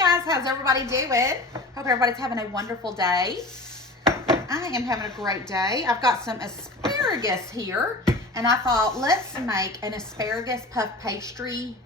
guys, how's everybody doing? Hope everybody's having a wonderful day. I am having a great day. I've got some asparagus here, and I thought, let's make an asparagus puff pastry.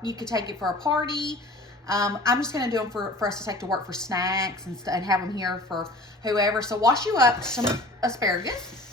You could take it for a party. I'm just going to do them for us to take to work for snacks and have them here for whoever. So wash you up some asparagus,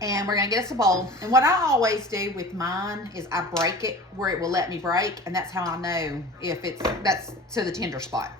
and we're going to get us a bowl. And what I always do with mine is I break it where it will let me break, and that's how I know if that's to the tender spot.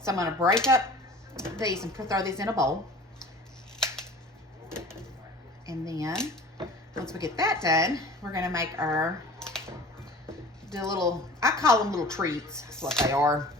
So I'm going to break up these and throw these in a bowl. And then once we get that done, we're going to make the little, I call them little treats. That's what they are.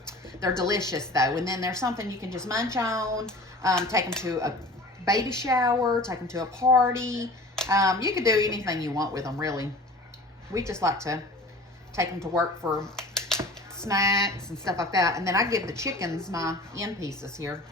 They're delicious though. And then there's something you can just munch on, take them to a baby shower, take them to a party. You can do anything you want with them, really. We just like to take them to work for snacks and stuff like that. And then I give the chickens my end pieces here.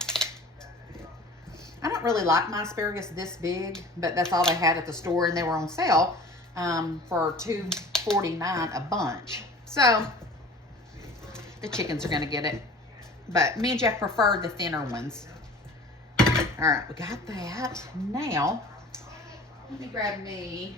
I don't really like my asparagus this big, but that's all they had at the store, and they were on sale for $2.49 a bunch. So the chickens are going to get it, but me and Jeff prefer the thinner ones. All right, we got that. Now let me grab me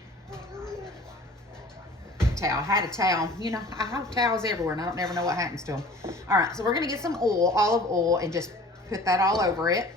a towel. I had a towel. You know, I have towels everywhere, and I don't never know what happens to them. All right, so we're going to get some oil, olive oil, and just put that all over it.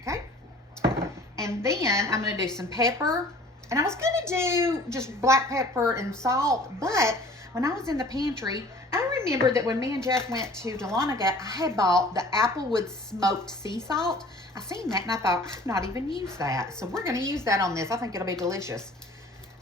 Okay, and then I'm going to do some pepper. And I was going to do just black pepper and salt, but when I was in the pantry, I remembered that when me and Jeff went to Dahlonega, I had bought the Applewood smoked sea salt. I seen that and I thought, I've not even used that. So we're going to use that on this. I think it'll be delicious.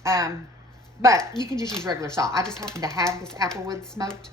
But you can just use regular salt. I just happen to have this Applewood smoked.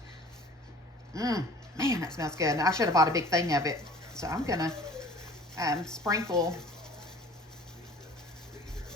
Man, that smells good. I should have bought a big thing of it. So I'm going to sprinkle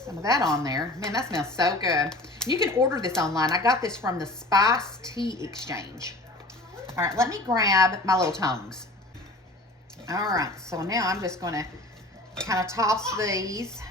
some of that on there. Man, that smells so good. You can order this online. I got this from the Spice Tea Exchange. All right, let me grab my little tongs. All right, so now I'm just going to kind of toss these.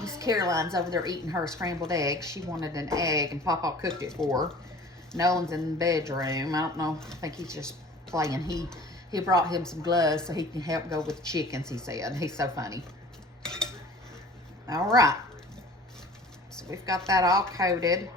Miss Caroline's over there eating her scrambled eggs. She wanted an egg, and Papa cooked it for her. Nolan's in the bedroom. I don't know. I think he's just playing. He brought him some gloves so he can help go with the chickens, he said. He's so funny. All right, so we've got that all coated. It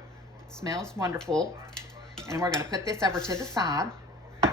smells wonderful. And we're going to put this over to the side. All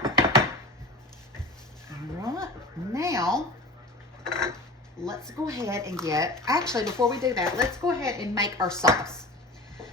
right, now let's go ahead and actually before we do that, let's go ahead and make our sauce.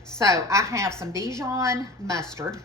So I have some Dijon mustard,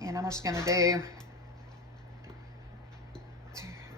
and I'm just going to do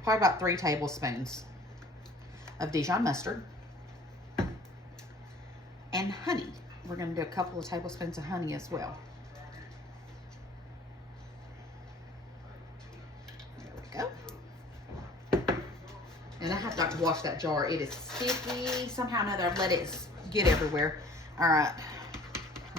probably about 3 tablespoons of Dijon mustard. And honey. We're going to do a couple of tablespoons of honey as well. There we go. And I have to wash that jar. It is sticky. Somehow or another, I've let it get everywhere. All right.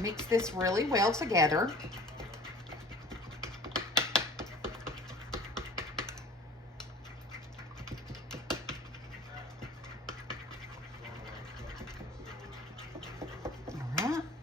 Mix this really well together.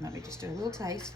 Let me just do a little taste.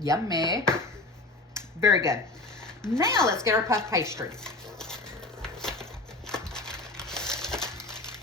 Yummy. Very good. Now let's get our puff pastry.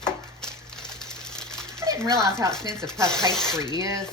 I didn't realize how expensive puff pastry is.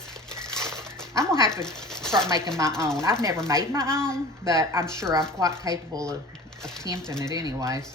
I'm going to have to start making my own. I've never made my own, but I'm sure I'm quite capable of attempting it anyways.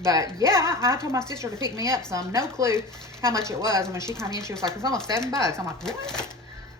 But yeah, I told my sister to pick me up some. No clue how much it was. And when she came in, she was like, it's almost $7. I'm like, what?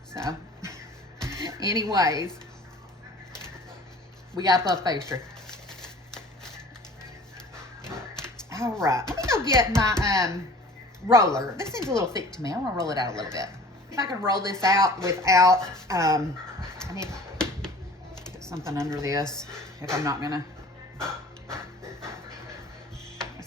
So, anyways, we got puff pastry. All right, let me go get my roller. This seems a little thick to me. I want to roll it out a little bit. If I can roll this out without, I need to put something under this if I'm not going to.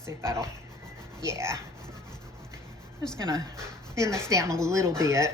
See if that'll, yeah. I'm just gonna thin this down a little bit.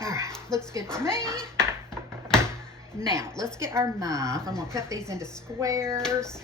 All right, looks good to me. Now, let's get our knife. I'm gonna cut these into squares.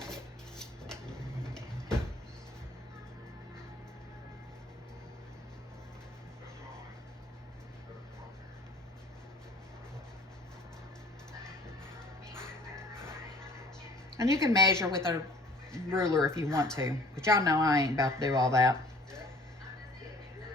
And you can measure with a ruler if you want to. But y'all know I ain't about to do all that.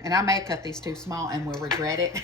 And I may cut these too small and will regret it.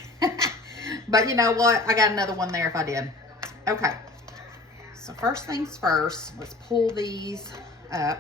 But you know what? I got another one there if I did. Okay. So first things first, let's pull these up.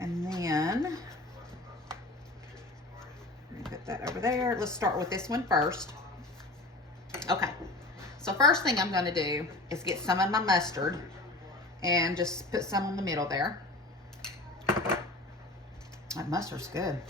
And then, put that over there. Let's start with this one first. Okay. So first thing I'm going to do is get some of my mustard and just put some in the middle there. That mustard's good.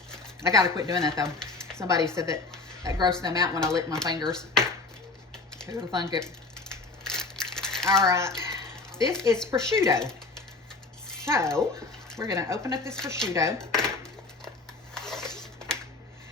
I got to quit doing that though. Somebody said that grossed them out when I lick my fingers. Who would think it? All right. This is prosciutto. So we're going to open up this prosciutto.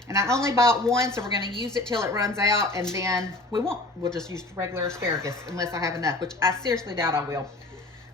And I only bought one, so we're going to use it till it runs out, and then we won't. We'll just use regular asparagus unless I have enough, which I seriously doubt I will.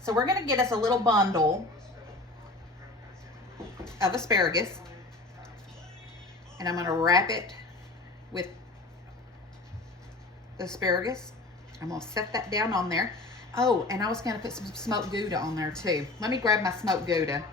So we're going to get us a little bundle of asparagus, and I'm going to wrap it with the asparagus. I'm going to set that down on there. Oh, and I was going to put some smoked Gouda on there too. Let me grab my smoked Gouda.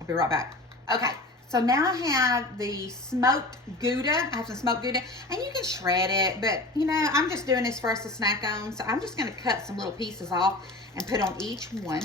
I'll be right back. Okay. So now I have the smoked Gouda. I have some smoked Gouda, and you can shred it, but you know, I'm just doing this for us to snack on. So I'm just going to cut some little pieces off and put on each one.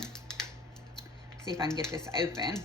See if I can get this open.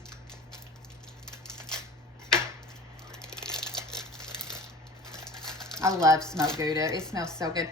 I love smoked Gouda. It smells so good.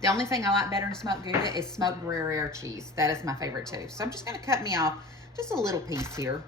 The only thing I like better than smoked Gouda is smoked Gruyere cheese. That is my favorite too. So I'm just going to cut me off just a little piece here.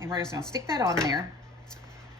And we're just going to stick that on there.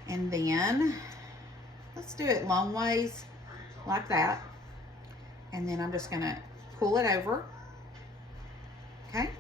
And then let's do it long ways like that. And then I'm just going to pull it over. Okay.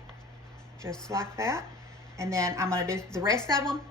Just like that. And then I'm going to do the rest of them.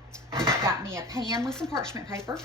Got me a pan with some parchment paper.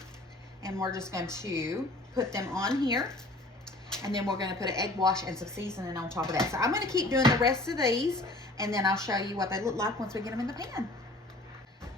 And we're just going to put them on here. And then we're going to put an egg wash and some seasoning on top of that. So I'm going to keep doing the rest of these. And then I'll show you what they look like once we get them in the pan.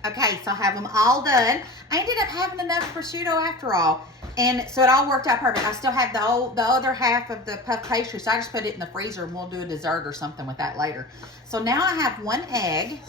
Okay, so I have them all done. I ended up having enough prosciutto after all. And so it all worked out perfect. I still have the other half of the puff pastry, so I just put it in the freezer and we'll do a dessert or something with that later. So now I have one egg,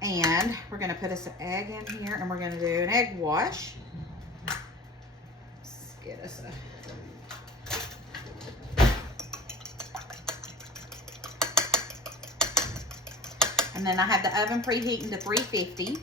and we're going to put us an egg in here, and we're going to do an egg wash. Let's get us a... And then I have the oven preheating to 350.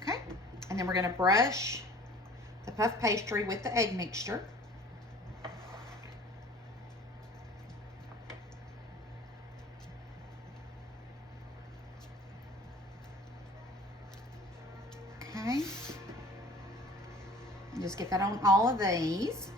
Okay. And then we're going to brush the puff pastry with the egg mixture. Okay. And just get that on all of these.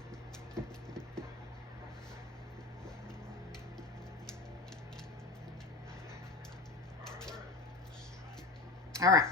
All right,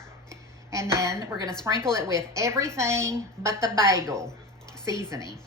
and then we're gonna sprinkle it with everything but the bagel seasoning.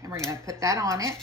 And we're gonna put that on it.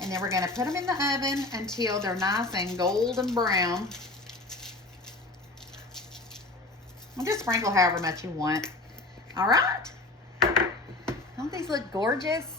And then we're gonna put them in the oven until they're nice and golden brown. And just sprinkle however much you want. All right, don't these look gorgeous?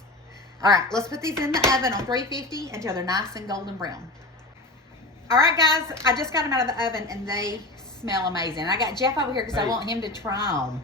All right, let's put these in the oven on 350 until they're nice and golden brown. All right, guys, I just got them out of the oven, and they smell amazing. I got Jeff over here because I want him to try them.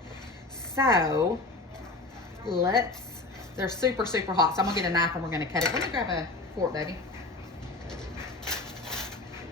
So, they're super, super hot. So I'm going to get a knife, and we're going to cut it. Let me grab a fork, baby.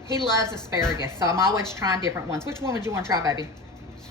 He loves asparagus, so I'm always trying different ones. Which one would you want to try, baby?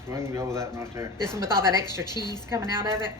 We can go with that one right there. This one with all that extra cheese coming out of it?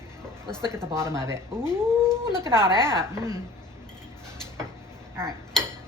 Let's look at the bottom of it. Ooh, look at all that. Mm. All right.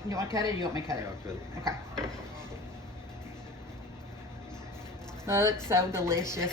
You want to cut it or you want me to cut it? Yeah, I'll cut it. Okay. Looks so delicious.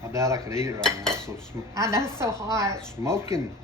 I doubt I could eat it right now. It's so I know, it's so hot. smoking.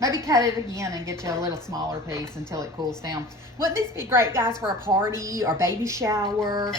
Maybe cut it again and get you a little smaller piece until it cools down. Wouldn't these be great, guys, for a party or baby shower,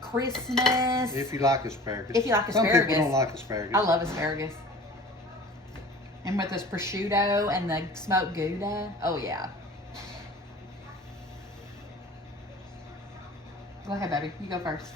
Christmas? If you like asparagus. If you like Some asparagus. people don't like asparagus. I love asparagus. And with this prosciutto and the smoked Gouda, oh yeah. Go ahead, baby. You go first.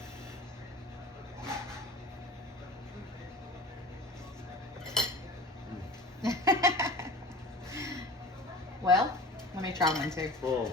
Well, let me try one too. Oh.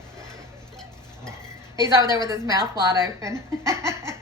He's over there with his mouth wide open.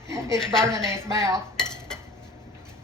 It's burning in his mouth.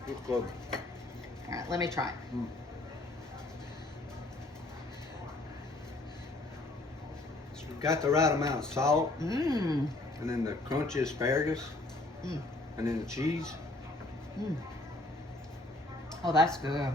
It's good. All right, let me try it. So we've got the right amount of salt, Mmm. and then the crunchy asparagus, Mm. and then the cheese. Mm. Oh, that's good.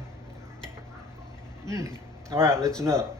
Mm. All right, listen up.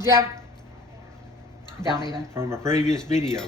Jeff, don't even. From a previous video,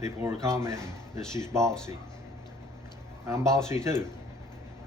people were commenting that she's bossy. I'm bossy too.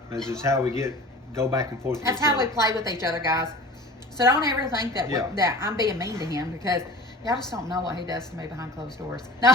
This is how we go back and forth. That's how we play with each other, guys. So don't ever think that Yeah. that I'm being mean to him, because y'all just don't know what he does to me behind closed doors. No.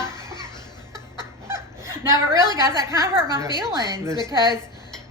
No, but really, guys, that kind of hurt my feelings, Listen. because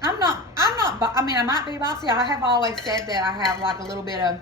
I'm not, I mean, I might be bossy. I have always said that I have like a little bit of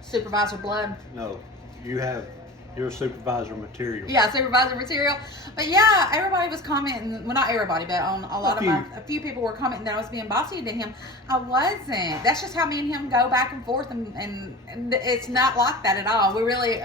supervisor blood. No, you're supervisor material. Yeah, supervisor material. But yeah, everybody was commenting, well, not everybody, but on a few people were commenting that I was being bossy to him. I wasn't. That's just how me and him go back and forth, and it's not like that at all. We really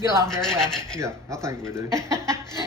get along very well. Yeah, I think we do.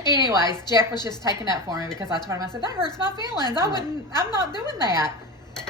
Anyways, Jeff was just taking up for me because I told him, I said, that hurts my feelings. I'm not doing that.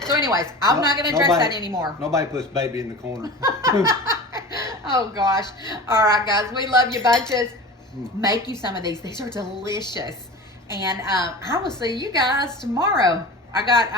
So anyways, I'm not going to address that anymore. Nobody puts baby in the corner. Oh gosh. All right, guys, we love you bunches. Make you some of these. These are delicious. And I will see you guys tomorrow. I got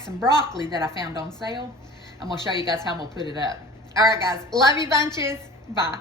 some broccoli that I found on sale. I'm going to show you guys how I'm going to put it up. All right, guys. Love you bunches. Bye.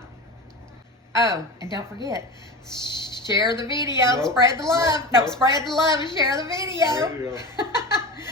Oh, and don't forget, share the video. Nope. Spread the love. Nope. Spread the love and share the video. There you go.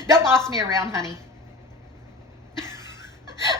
Don't boss me around, honey.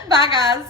Bye, guys.